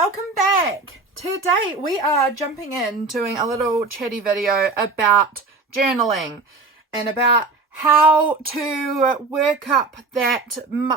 welcome back. Today we are jumping in doing a little chatty video about journaling and about how to work up that,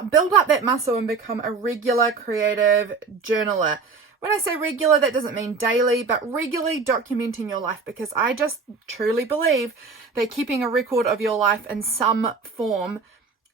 build up that muscle and become a regular creative journaler. When I say regular, that doesn't mean daily, but regularly documenting your life, because I just truly believe that keeping a record of your life in some form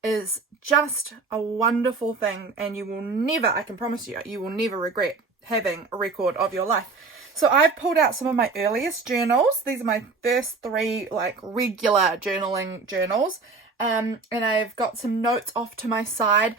is just a wonderful thing, and you will never, I can promise you, you will never regret having a record of your life. So I've pulled out some of my earliest journals. These are my first three regular journaling journals, and I've got some notes off to my side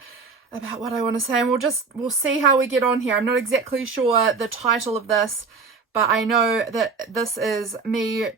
about what I want to say, and we'll see how we get on here. I'm not exactly sure the title of this, but I know that this is me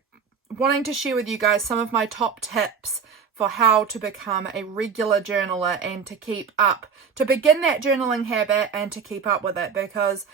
wanting to share with you guys some of my top tips for how to become a regular journaler and to begin that journaling habit and to keep up with it, because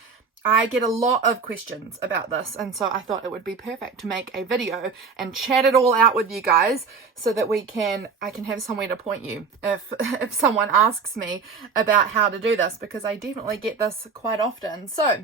I get a lot of questions about this, and so I thought it would be perfect to make a video and chat it all out with you guys so that I can have somewhere to point you if someone asks me about how to do this, because I definitely get this quite often. So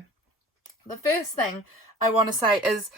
the first thing I want to say is,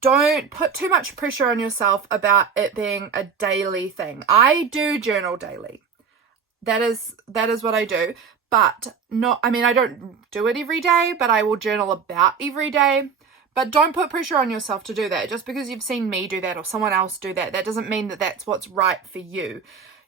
don't put too much pressure on yourself about it being a daily thing. I do journal daily. That is what I do, but I don't do it every day, but I will journal about every day. But don't put pressure on yourself to do that. Just because you've seen me do that or someone else do that, that doesn't mean that that's what's right for you.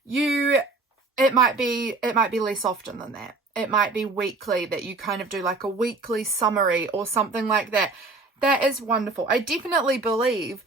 It might be less often than that. It might be weekly, that you kind of do like a weekly summary or something like that. That is wonderful. I definitely believe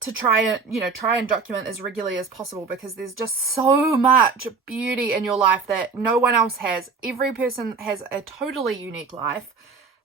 to try and document as regularly as possible, because there's just so much beauty in your life that no one else has. Every person has a totally unique life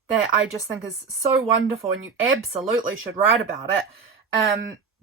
that I just think is so wonderful, and you absolutely should write about it.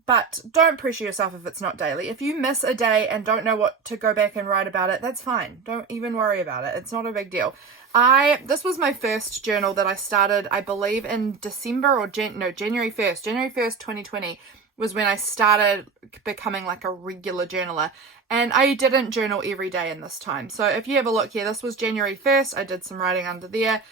But don't pressure yourself if it's not daily. If you miss a day and don't know what to go back and write about it, that's fine. Don't even worry about it. It's not a big deal. This was my first journal that I started, I believe, in December or January 1st. January 1st, 2020 was when I started becoming like a regular journaler. And I didn't journal every day in this time. So if you have a look here, this was January 1st. I did some writing under there.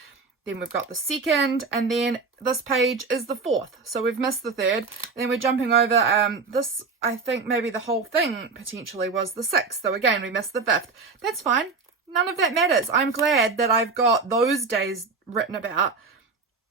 Then we've got the 2nd, and then this page is the 4th. So we've missed the 3rd. And then we're jumping over this, I think maybe the whole thing potentially was the 6th. So again, we missed the 5th. That's fine. None of that matters. I'm glad that I've got those days written about.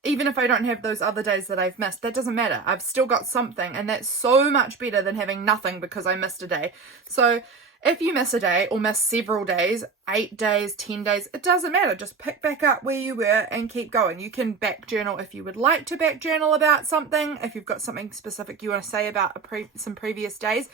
Even if I don't have those other days that I've missed, that doesn't matter. I've still got something, and that's so much better than having nothing because I missed a day. So if you miss a day or miss several days, 8 days, 10 days, it doesn't matter. Just pick back up where you were and keep going. You can back journal if you would like to back journal about something. If you've got something specific you want to say about some previous days,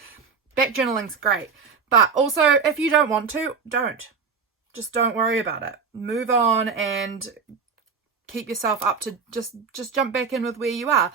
back journaling's great. But also, if you don't want to, don't. Just don't worry about it. Move on and keep yourself up to just jump back in with where you are.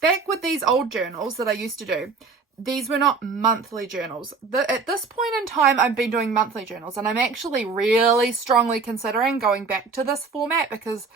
Back with these old journals that I used to do, these were not monthly journals. At this point in time, I've been doing monthly journals, and I'm actually really strongly considering going back to this format because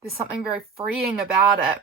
there's something very freeing about it.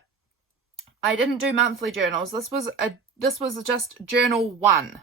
I didn't do monthly journals. This was just journal 1.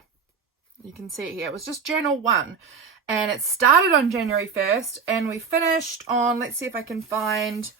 You can see it here. It was just journal 1. And it started on January 1st, and we finished on, let's see if I can find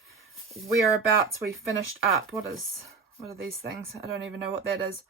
whereabouts we finished up. What are these things? I don't even know what that is.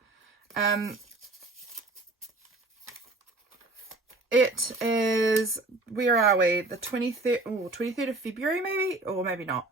It is, where are we? The 23rd of February maybe? Or maybe not.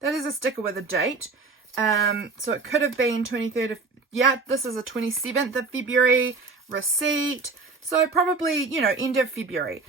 That is a sticker with a date. So it could have been 23rd of, yeah, this is the 27th of February, receipt. So probably, end of February.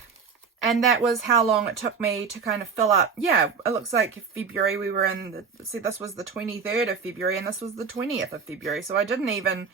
And that was how long it took me to kind of fill up. Yeah, it looks like February we were in, this was the 23rd of February and this was the 20th of February. So I didn't even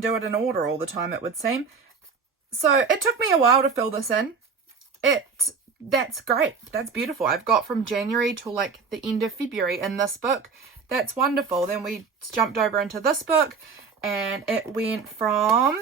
do it in order all the time, it would seem. So it took me a while to fill this in. That's great. That's beautiful. I've got from January till like the end of February in this book. That's wonderful. Then we jumped over into this book, and it went from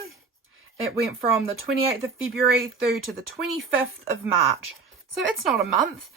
the 28th of February through to the 25th of March. So it's not a month.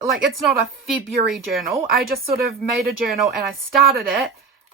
Like, it's not a February journal. I just sort of made a journal and I started it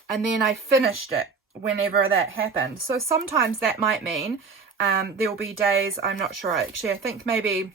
and then I finished it whenever that happened. So sometimes that might mean there will be days, I'm not sure actually, I think maybe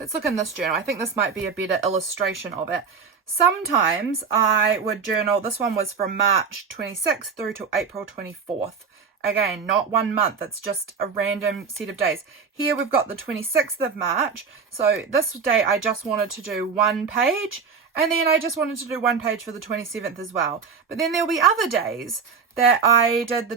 let's look in this journal. I think this might be a better illustration of it. Sometimes I would journal, this one was from March 26th through to April 24th. Again, not 1 month, it's just a random set of days. Here we've got the 26th of March. So this day I just wanted to do 1 page, and then I just wanted to do 1 page for the 27th as well. But then there'll be other days that I did the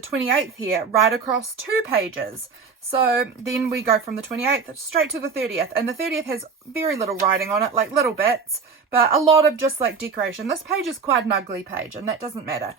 28th here, right across 2 pages. So then we go from the 28th straight to the 30th. And the 30th has very little writing on it, like little bits, but a lot of just like decoration. This page is quite an ugly page, and that doesn't matter.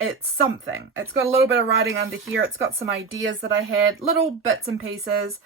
It's something. It's got a little bit of writing under here. It's got some ideas that I had, little bits and pieces.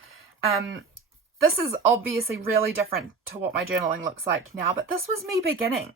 This is obviously really different to what my journaling looks like now, but this was me beginning.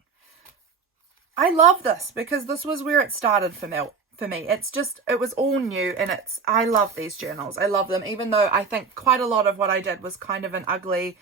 I love this because this was where it started for me. It was all new, and I love these journals. I love them, even though I think quite a lot of what I did was kind of an ugly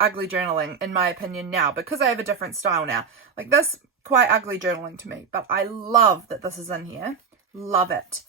journaling, in my opinion now, because I have a different style now. Like this, quite ugly journaling to me, but I love that this is in here. Love it.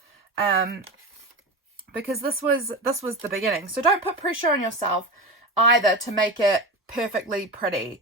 Because this was the beginning. So don't put pressure on yourself either to make it perfectly pretty.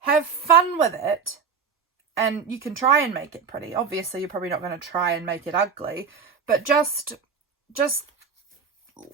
Have fun with it, and you can try and make it pretty. Obviously, you're probably not going to try and make it ugly, but just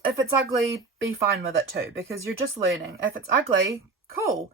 if it's ugly, be fine with it too, because you're just learning. If it's ugly, cool.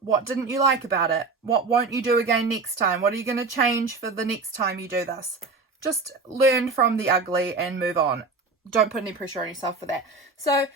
What didn't you like about it? What won't you do again next time? What are you going to change for the next time you do this? Just learn from the ugly and move on. Don't put any pressure on yourself for that. So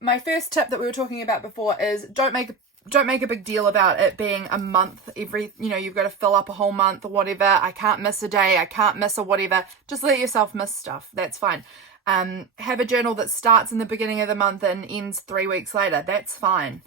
my first tip that we were talking about before is don't make a big deal about it being a month. You've got to fill up a whole month or whatever. I can't miss a day. I can't miss a whatever. Just let yourself miss stuff. That's fine. Have a journal that starts in the beginning of the month and ends 3 weeks later. That's fine.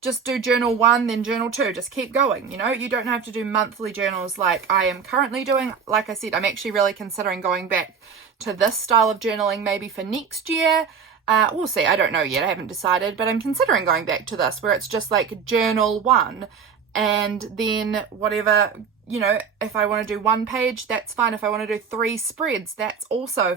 Just do journal 1, then journal 2. Just keep going. You don't have to do monthly journals like I am currently doing. Like I said, I'm actually really considering going back to this style of journaling maybe for next year. We'll see. I don't know yet. I haven't decided, but I'm considering going back to this where it's just like journal 1, and then whatever, if I want to do 1 page, that's fine. If I want to do 3 spreads, that's also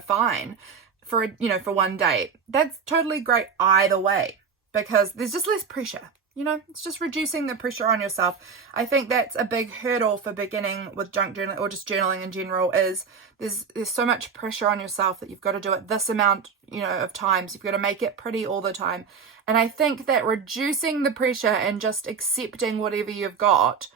fine for 1 day. That's totally great either way, because there's just less pressure. It's just reducing the pressure on yourself. I think that's a big hurdle for beginning with junk journaling, or just journaling in general, is there's so much pressure on yourself that you've got to do it this amount, of times. You've got to make it pretty all the time. And I think that reducing the pressure and just accepting whatever you've got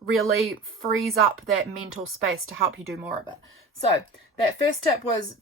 really frees up that mental space to help you do more of it. So that first tip was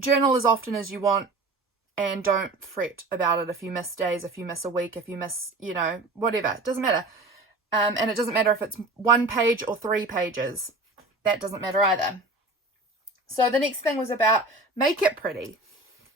journal as often as you want. And don't fret about it if you miss days, if you miss a week, if you miss, whatever. It doesn't matter. And it doesn't matter if it's 1 page or 3 pages. That doesn't matter either. So the next thing was about make it pretty.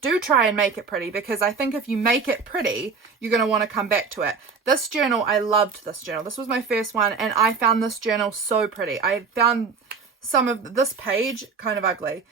Do try and make it pretty, because I think if you make it pretty, you're going to want to come back to it. This journal, I loved this journal. This was my first one, and I found this journal so pretty. I found some of this page kind of ugly.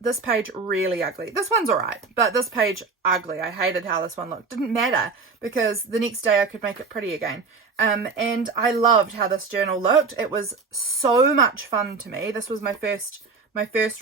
This page really ugly. This one's alright, but this page ugly. I hated how this one looked. Didn't matter, because the next day I could make it pretty again. And I loved how this journal looked. It was so much fun to me. This was my first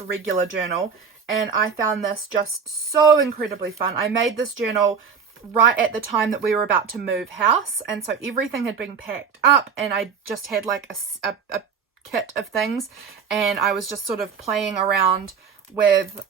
regular journal, and I found this just so incredibly fun. I made this journal right at the time that we were about to move house, and so everything had been packed up, and I just had like a kit of things, and I was just sort of playing around with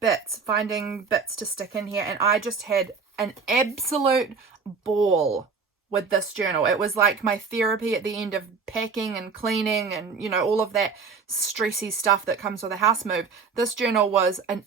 bits, finding bits to stick in here, and I just had an absolute ball with this journal. It was like my therapy at the end of packing and cleaning and all of that stressy stuff that comes with a house move. This journal was an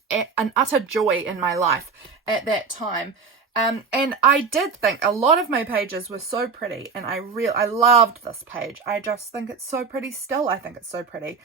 utter joy in my life at that time. And I did think a lot of my pages were so pretty, and I loved this page. I just think it's so pretty still. I think it's so pretty.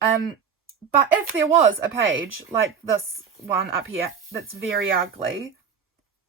But if there was a page like this one up here that's very ugly,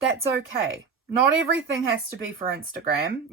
that's okay. Not everything has to be for Instagram,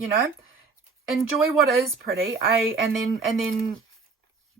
Enjoy what is pretty. And then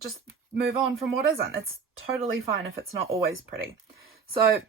just move on from what isn't. It's totally fine if it's not always pretty. So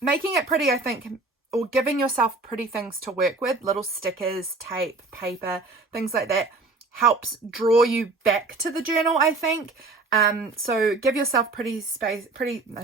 making it pretty, I think, or giving yourself pretty things to work with, little stickers, tape, paper, things like that, helps draw you back to the journal, I think. So give yourself I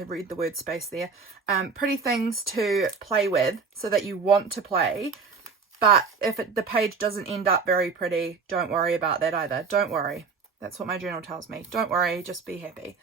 read the word space there, pretty things to play with so that you want to play. But if the page doesn't end up very pretty, don't worry about that either. Don't worry. That's what my journal tells me. Don't worry, just be happy.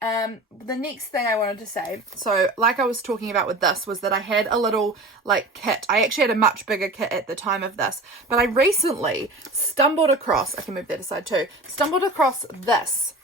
The next thing I wanted to say, so like I was talking about with this, was that I had a little like kit. I actually had a much bigger kit at the time of this, but I recently stumbled across, I can move that aside too, stumbled across this.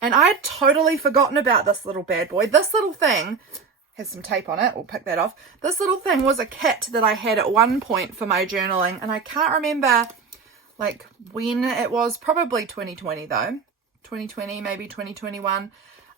And I had totally forgotten about this little bad boy. This little thing has some tape on it. We'll pick that off. This little thing was a kit that I had at one point for my journaling, and I can't remember like when it was. Probably 2020 though. 2020, maybe 2021.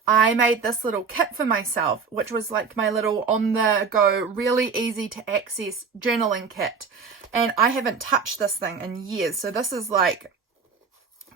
I made this little kit for myself, which was like my little on the go, really easy to access journaling kit. And I haven't touched this thing in years. So this is like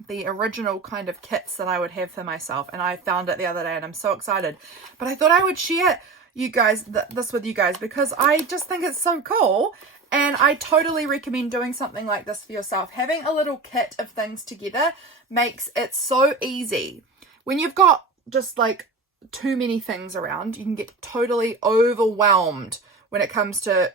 the original kind of kits that I would have for myself, and I found it the other day and I'm so excited. But I thought I would share you guys this with you guys because I just think it's so cool, and I totally recommend doing something like this for yourself. Having a little kit of things together makes it so easy. When you've got just like too many things around, you can get totally overwhelmed when it comes to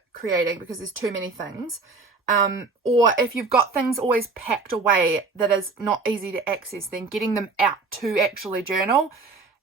creating because there's too many things. Or if you've got things always packed away that is not easy to access, then getting them out to actually journal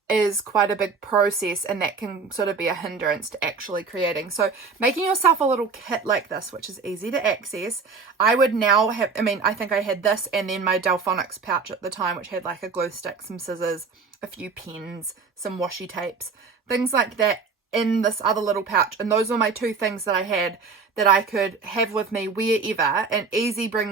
is quite a big process, and that can sort of be a hindrance to actually creating. So making yourself a little kit like this, which is easy to access. I would now have, I think I had this and then my Delphonics pouch at the time, which had like a glue stick, some scissors, a few pens, some washi tapes, things like that in this other little pouch. And those were my two things that I had that I could have with me wherever and easy bring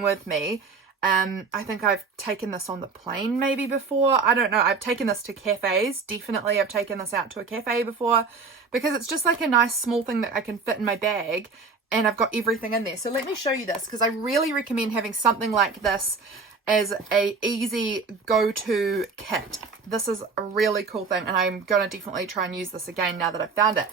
with me. I think I've taken this on the plane maybe before. I don't know. I've taken this to cafes. Definitely I've taken this out to a cafe before because it's just like a nice small thing that I can fit in my bag, and I've got everything in there. So let me show you this because I really recommend having something like this as a easy go-to kit. This is a really cool thing, and I'm going to definitely try and use this again now that I've found it.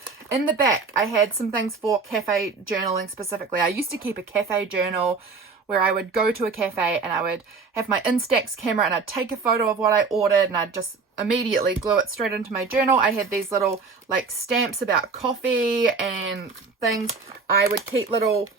In the back, I had some things for cafe journaling specifically. I used to keep a cafe journal where I would go to a cafe and I would have my Instax camera and I'd take a photo of what I ordered and I'd just immediately glue it straight into my journal. I had these little like stamps about coffee and things. I would keep little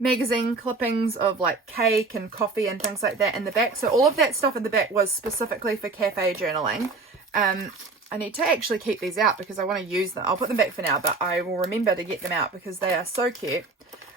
magazine clippings of like cake and coffee and things like that in the back. So all of that stuff in the back was specifically for cafe journaling. I need to actually keep these out because I want to use them. I'll put them back for now, but I will remember to get them out because they are so cute.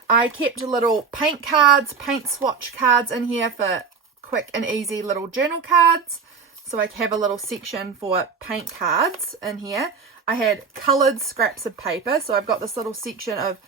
I kept little paint cards, paint swatch cards in here for quick and easy little journal cards. So I have a little section for paint cards in here. I had coloured scraps of paper. So I've got this little section of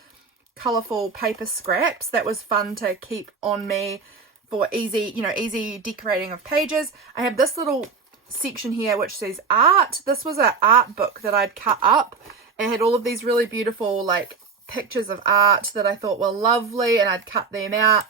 colourful paper scraps. That was fun to keep on me for easy, easy decorating of pages. I have this little section here which says art. This was an art book that I'd cut up. It had all of these really beautiful like pictures of art that I thought were lovely, and I'd cut them out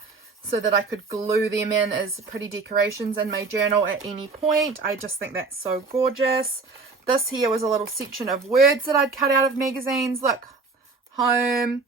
so that I could glue them in as pretty decorations in my journal at any point. I just think that's so gorgeous. This here was a little section of words that I'd cut out of magazines. Look, home,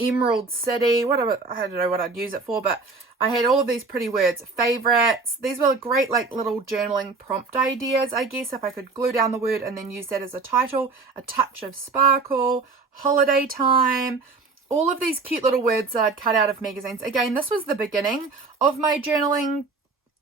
Emerald City, I don't know what I'd use it for, but I had all of these pretty words. Favorites. These were great like little journaling prompt ideas, I guess, if I could glue down the word and then use that as a title. A touch of sparkle, holiday time, all of these cute little words that I'd cut out of magazines. Again, this was the beginning of my journaling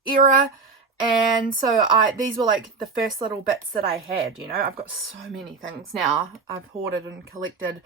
era, and so these were like the first little bits that I had. I've got so many things now I've hoarded and collected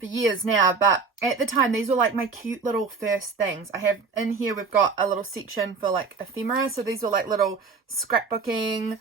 for years now, but at the time these were like my cute little first things. I have in here, we've got a little section for like ephemera, so these were like little scrapbooking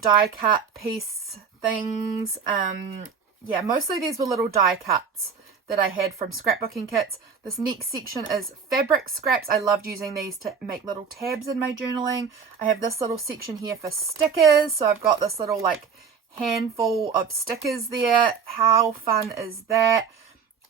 die cut piece things. Yeah, mostly these were little die cuts that I had from scrapbooking kits. This next section is fabric scraps. I loved using these to make little tabs in my journaling. I have this little section here for stickers, so I've got this little like handful of stickers there. How fun is that?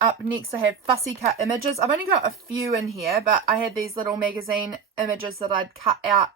Up next I have fussy cut images. I've only got a few in here, but I had these little magazine images that I'd cut out,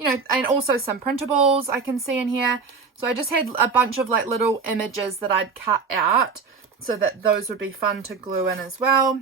and also some printables I can see in here. So I just had a bunch of like little images that I'd cut out so that those would be fun to glue in as well.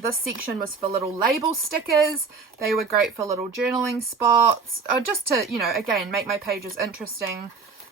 This section was for little label stickers. They were great for little journaling spots, or just to, you know, again, make my pages interesting,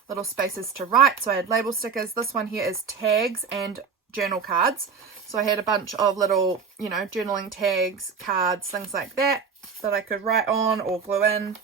little spaces to write. So I had label stickers. This one here is tags and journal cards. So I had a bunch of little, you know, journaling tags, cards, things like that I could write on or glue in.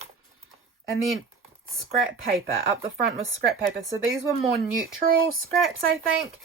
And then scrap paper. Up the front was scrap paper. So these were more neutral scraps, I think.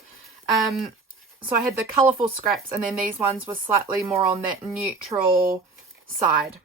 So I had the colourful scraps, and then these ones were slightly more on that neutral side.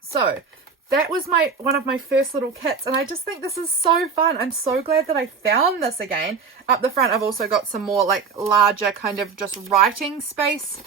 So that was one of my first little kits, and I just think this is so fun. I'm so glad that I found this again. Up the front, I've also got some more like larger kind of just writing space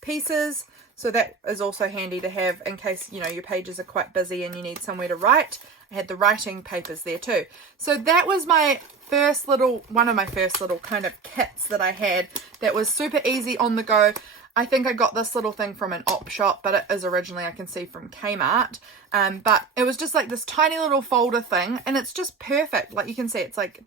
pieces. So that is also handy to have in case, you know, your pages are quite busy and you need somewhere to write. I had the writing papers there too. So that was one of my first little kind of kits that I had that was super easy on the go. I think I got this little thing from an op shop, but it is originally, I can see, from Kmart. But it was just like this tiny little folder thing, and it's just perfect. Like you can see, it's like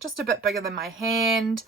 just a bit bigger than my hand.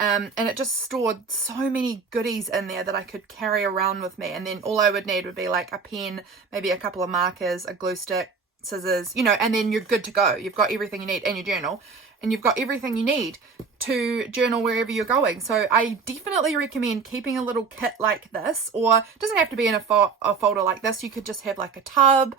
And it just stored so many goodies in there that I could carry around with me. And then all I would need would be like a pen, maybe a couple of markers, a glue stick, scissors, you know, and then you're good to go. You've got everything you need in your journal, and you've got everything you need to journal wherever you're going. So I definitely recommend keeping a little kit like this, or it doesn't have to be in a folder like this. You could just have like a tub,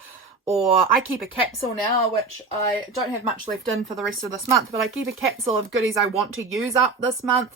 or I keep a capsule now, which I don't have much left in for the rest of this month, but I keep a capsule of goodies I want to use up this month.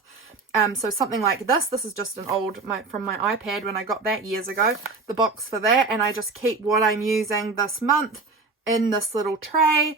So something like this is just an old, from my iPad when I got that years ago, the box for that, and I just keep what I'm using this month in this little tray,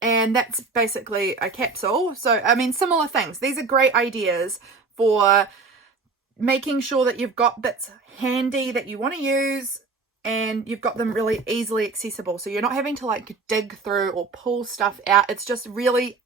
and that's basically a capsule. So, I mean, similar things. These are great ideas for making sure that you've got bits handy that you want to use, and you've got them really easily accessible. So you're not having to like dig through or pull stuff out. It's just really,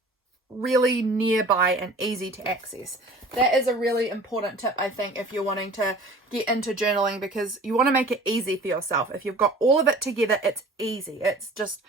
really nearby and easy to access. That is a really important tip, I think, if you're wanting to get into journaling, because you want to make it easy for yourself. If you've got all of it together, it's easy. It's just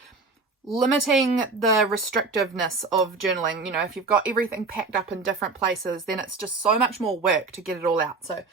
limiting the restrictiveness of journaling. You know, if you've got everything packed up in different places, then it's just so much more work to get it all out. So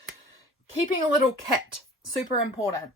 keeping a little kit, super important.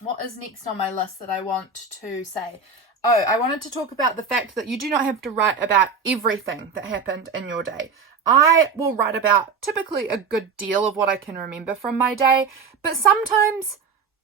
What is next on my list that I want to say? Oh, I wanted to talk about the fact that you do not have to write about everything that happened in your day. I will write about typically a good deal of what I can remember from my day, but sometimes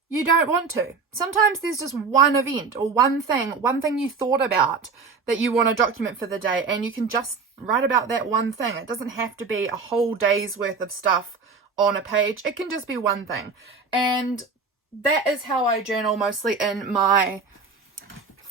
you don't want to. Sometimes there's just one event or one thing you thought about that you want to document for the day, and you can just write about that one thing. It doesn't have to be a whole day's worth of stuff on a page. It can just be one thing. And that is how I journal mostly in my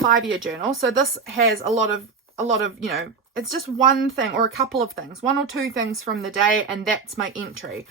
5-year journal. So this has a lot of, you know, it's just one thing or a couple of things, 1 or 2 things from the day, and that's my entry.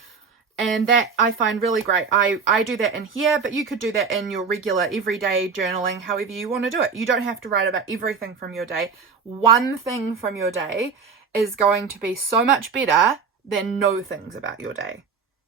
And that I find really great. I do that in here, but you could do that in your regular everyday journaling, however you want to do it. You don't have to write about everything from your day. One thing from your day is going to be so much better than no things about your day.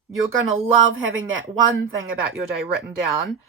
You're going to love having that one thing about your day written down,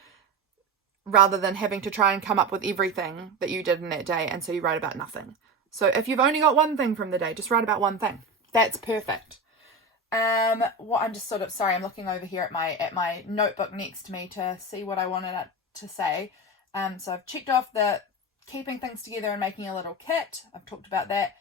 rather than having to try and come up with everything that you did in that day, and so you write about nothing. So if you've only got one thing from the day, just write about one thing. That's perfect. What I'm just sorry, I'm looking over here at my notebook next to me to see what I wanted to say. So I've checked off the keeping things together and making a little kit. I've talked about that.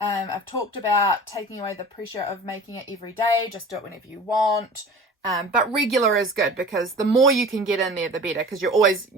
I've talked about taking away the pressure of making it every day. Just do it whenever you want. But regular is good, because the more you can get in there, the better, because you're always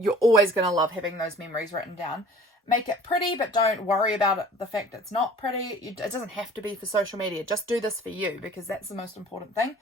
going to love having those memories written down. Make it pretty, but don't worry about the fact it's not pretty. It doesn't have to be for social media. Just do this for you, because that's the most important thing.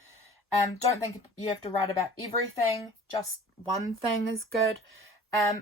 Don't think you have to write about everything. Just one thing is good.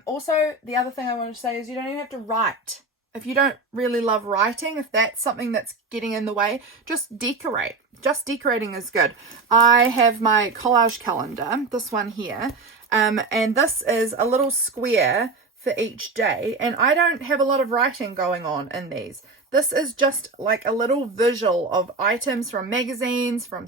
Also, the other thing I want to say is you don't even have to write. If you don't really love writing, if that's something that's getting in the way, just decorate. Just decorating is good. I have my collage calendar, this one here, and this is a little square for each day, and I don't have a lot of writing going on in these. This is just like a little visual of items from magazines, from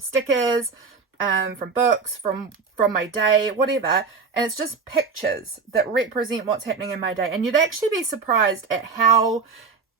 stickers, from books, from my day, whatever, and it's just pictures that represent what's happening in my day. And you'd actually be surprised at how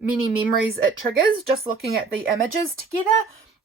many memories it triggers just looking at the images together.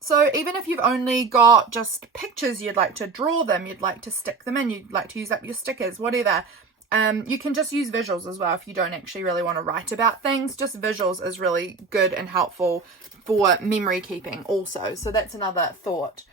So even if you've only got just pictures, you'd like to draw them, you'd like to stick them in, you'd like to use up your stickers, whatever. You can just use visuals as well if you don't actually really want to write about things. Just visuals is really good and helpful for memory keeping also. So that's another thought.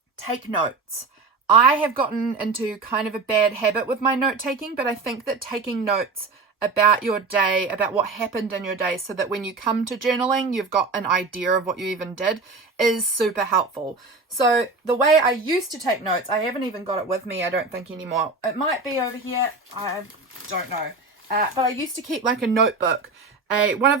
Take notes. I have gotten into kind of a bad habit with my note taking, but I think that taking notes about your day, about what happened in your day, so that when you come to journaling, you've got an idea of what you even did, is super helpful. So the way I used to take notes, I haven't even got it with me, I don't think anymore. It might be over here, I don't know. But I used to keep like a notebook, one of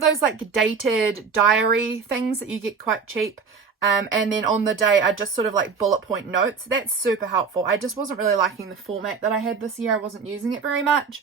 those like dated diary things that you get quite cheap. And then on the day, I just sort of like bullet point notes. That's super helpful. I just wasn't really liking the format that I had this year. I wasn't using it very much.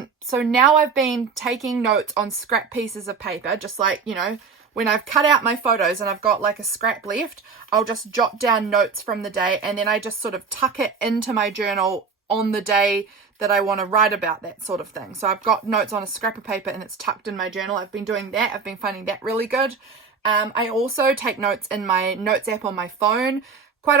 So now I've been taking notes on scrap pieces of paper, just like, you know, when I've cut out my photos and I've got like a scrap left, I'll just jot down notes from the day, and then I just sort of tuck it into my journal on the day that I want to write about that sort of thing. So I've got notes on a scrap of paper and it's tucked in my journal. I've been doing that. I've been finding that really good. I also take notes in my notes app on my phone. Quite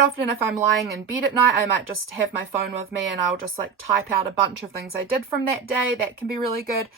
often if I'm lying in bed at night, I might just have my phone with me and I'll just like type out a bunch of things I did from that day. That can be really good.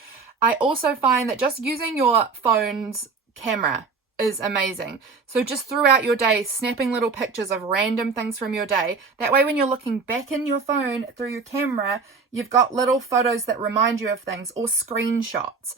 I also find that just using your phone's camera is amazing. So just throughout your day, snapping little pictures of random things from your day. That way when you're looking back in your phone through your camera, you've got little photos that remind you of things, or screenshots.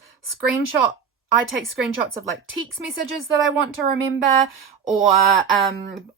I take screenshots of like text messages that I want to remember, or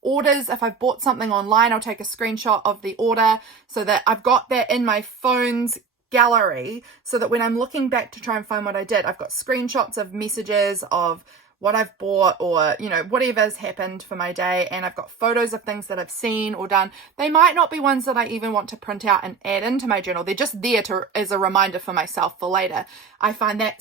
orders. If I've bought something online, I'll take a screenshot of the order so that I've got that in my phone's gallery, so that when I'm looking back to try and find what I did, I've got screenshots of messages of what I've bought, or, you know, whatever's happened for my day, and I've got photos of things that I've seen or done. They might not be ones that I even want to print out and add into my journal. They're just there as a reminder for myself for later. I find that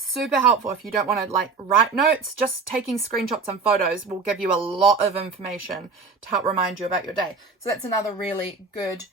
super helpful if you don't want to like write notes. Just taking screenshots and photos will give you a lot of information to help remind you about your day. So that's another really good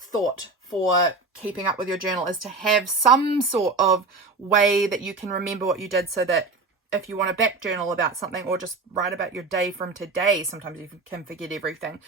thought for keeping up with your journal, is to have some sort of way that you can remember what you did, so that if you want to back journal about something, or just write about your day from today, sometimes you can forget everything.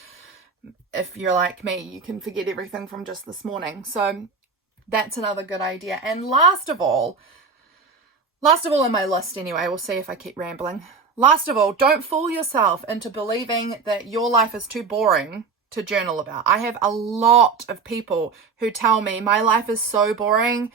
If you're like me, you can forget everything from just this morning. So that's another good idea. And last of all in my list anyway, we'll see if I keep rambling. Last of all, don't fool yourself into believing that your life is too boring to journal about. I have a lot of people who tell me my life is so boring.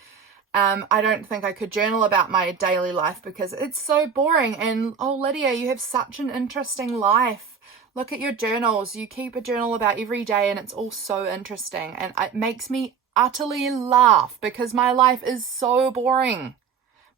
I don't think I could journal about my daily life because it's so boring. And oh, Lydia, you have such an interesting life. Look at your journals. You keep a journal about every day and it's all so interesting. And it makes me utterly laugh because my life is so boring.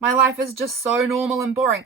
My life is just so normal and boring.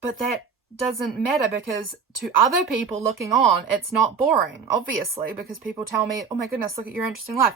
But that doesn't matter, because to other people looking on, it's not boring, obviously, because people tell me, oh my goodness, look at your interesting life.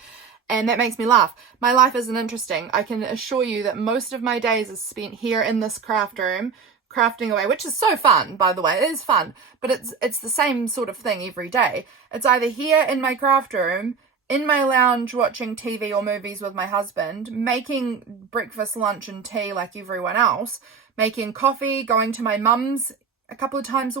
And that makes me laugh. My life isn't interesting. I can assure you that most of my days is spent here in this craft room, crafting away, which is so fun, by the way. It is fun, but it's the same sort of thing every day. It's either here in my craft room, in my lounge watching TV or movies with my husband, making breakfast, lunch and tea like everyone else, making coffee, going to my mum's a couple of times a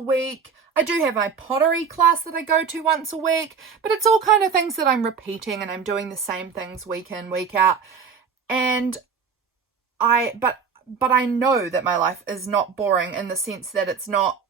week. I do have my pottery class that I go to once a week, but it's all kind of things that I'm repeating, and I'm doing the same things week in, week out. And but I know that my life is not boring in the sense that it's not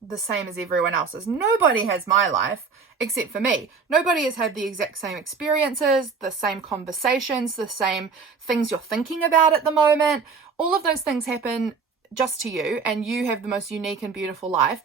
the same as everyone else's. Nobody has my life except for me. Nobody has had the exact same experiences, the same conversations, the same things you're thinking about at the moment. All of those things happen just to you, and you have the most unique and beautiful life.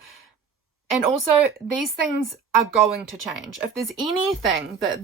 And also, these things are going to change. If there's anything that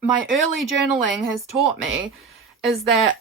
my early journaling has taught me, is that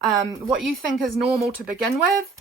what you think is normal to begin with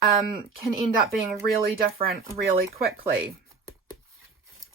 can end up being really different really quickly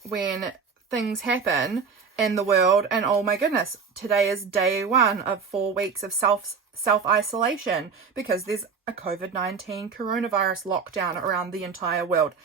when things happen in the world. And oh my goodness, today is day 1 of 4 weeks of self-isolation because there's a COVID-19 coronavirus lockdown around the entire world.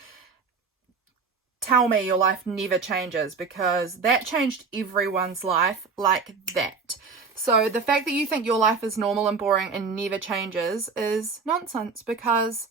Tell me your life never changes, because that changed everyone's life like that. So the fact that you think your life is normal and boring and never changes is nonsense, because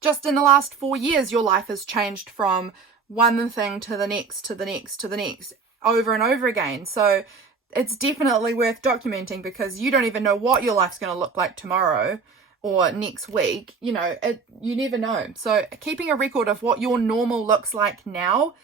just in the last 4 years, your life has changed from one thing to the next, to the next, to the next, over and over again. So it's definitely worth documenting, because you don't even know what your life's going to look like tomorrow or next week. You know, you never know. So keeping a record of what your normal looks like now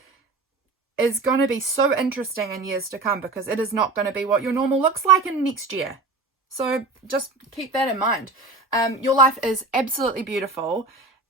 is going to be so interesting in years to come, because it is not going to be what your normal looks like in next year. So just keep that in mind. Your life is absolutely beautiful.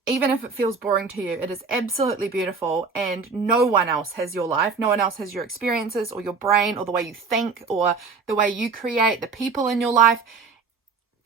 Even if it feels boring to you, it is absolutely beautiful, and no one else has your life. No one else has your experiences or your brain or the way you think or the way you create, the people in your life.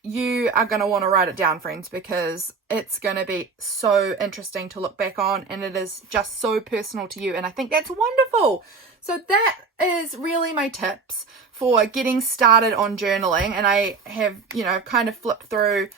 You are going to want to write it down, friends, because it's going to be so interesting to look back on, and it is just so personal to you. And I think that's wonderful. So that is really my tips for getting started on journaling. And I have, you know, kind of flipped through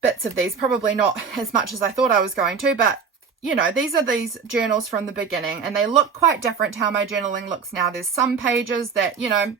bits of these, probably not as much as I thought I was going to, but you know, these are these journals from the beginning, and they look quite different to how my journaling looks now. There's some pages that, you know,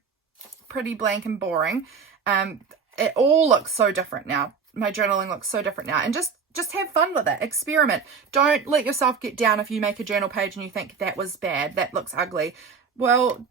pretty blank and boring. It all looks so different now. My journaling looks so different now, and just have fun with it. Experiment. Don't let yourself get down if you make a journal page and you think that was bad, that looks ugly. Well,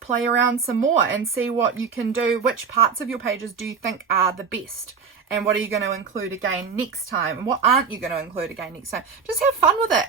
play around some more and see what you can do. Which parts of your pages do you think are the best? And what are you going to include again next time? And what aren't you going to include again next time? Just have fun with it.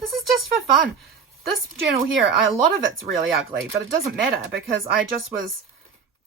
This is just for fun. This journal here, a lot of it's really ugly, but it doesn't matter, because I just was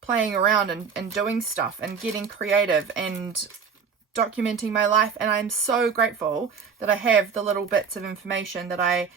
playing around and doing stuff and getting creative and documenting my life. And I'm so grateful that I have the little bits of information that I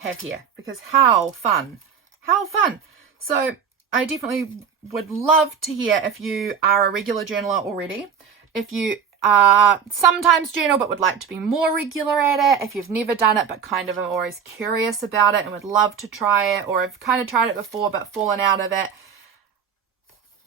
have here, because how fun. How fun. So I definitely would love to hear if you are a regular journaler already. If you sometimes journal but would like to be more regular at it, if you've never done it but kind of are always curious about it and would love to try it, or have kind of tried it before but fallen out of it,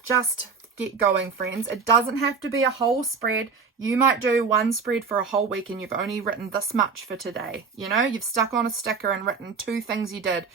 just get going, friends. It doesn't have to be a whole spread. You might do one spread for a whole week and you've only written this much for today. You know, you've stuck on a sticker and written 2 things you did.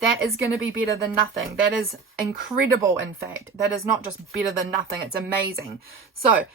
That is going to be better than nothing. That is incredible, in fact. That is not just better than nothing. It's amazing. So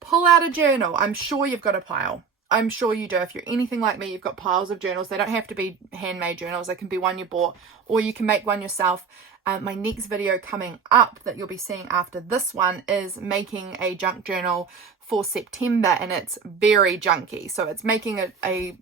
pull out a journal. I'm sure you've got a pile. I'm sure you do. If you're anything like me, you've got piles of journals. They don't have to be handmade journals. They can be one you bought, or you can make one yourself. My next video coming up that you'll be seeing after this one is making a junk journal for September, and it's very junky. So it's making a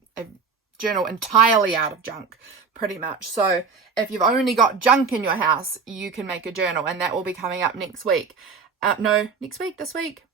journal entirely out of junk, pretty much. So if you've only got junk in your house, you can make a journal, and that will be coming up next week. This week.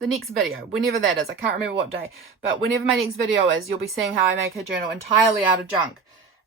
The next video, whenever that is. I can't remember what day, but whenever my next video is, you'll be seeing how I make a journal entirely out of junk.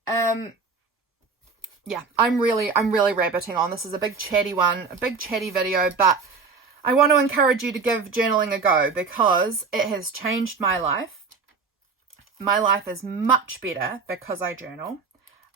Yeah, I'm really rabbiting on. This is a big chatty one, a big chatty video, but I want to encourage you to give journaling a go, because it has changed my life. My life is much better because I journal.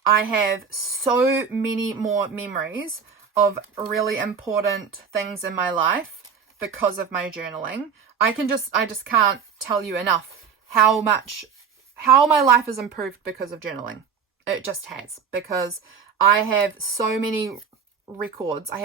I have so many more memories of really important things in my life because of my journaling. I just can't tell you enough how my life has improved because of journaling. It just has, because I have so many records. I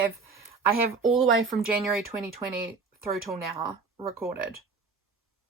have all the way from January 2020 through till now recorded.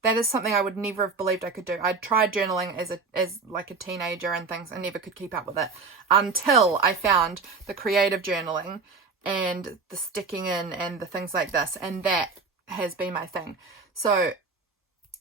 That is something I would never have believed I could do. I'd tried journaling as like a teenager and things. I never could keep up with it until I found the creative journaling and the sticking in and the things like this, and that has been my thing. So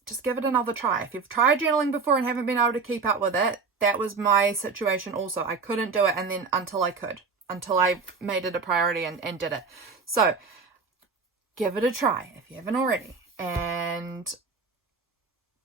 just give it another try. If you've tried journaling before and haven't been able to keep up with it, that was my situation also. I couldn't do it, and then until I made it a priority and did it. So give it a try if you haven't already, and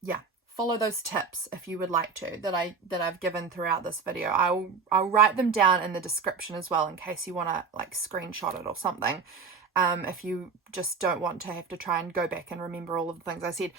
yeah, follow those tips if you would like to that I've given throughout this video. I'll write them down in the description as well, in case you want to like screenshot it or something, if you just don't want to have to try and go back and remember all of the things I said.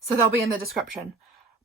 So they'll be in the description.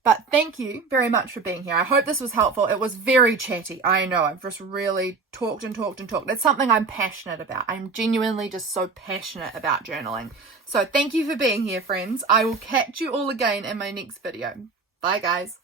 But thank you very much for being here. I hope this was helpful. It was very chatty. I know, I've just really talked and talked and talked. It's something I'm passionate about. I'm genuinely just so passionate about journaling. So thank you for being here, friends. I will catch you all again in my next video. Bye, guys.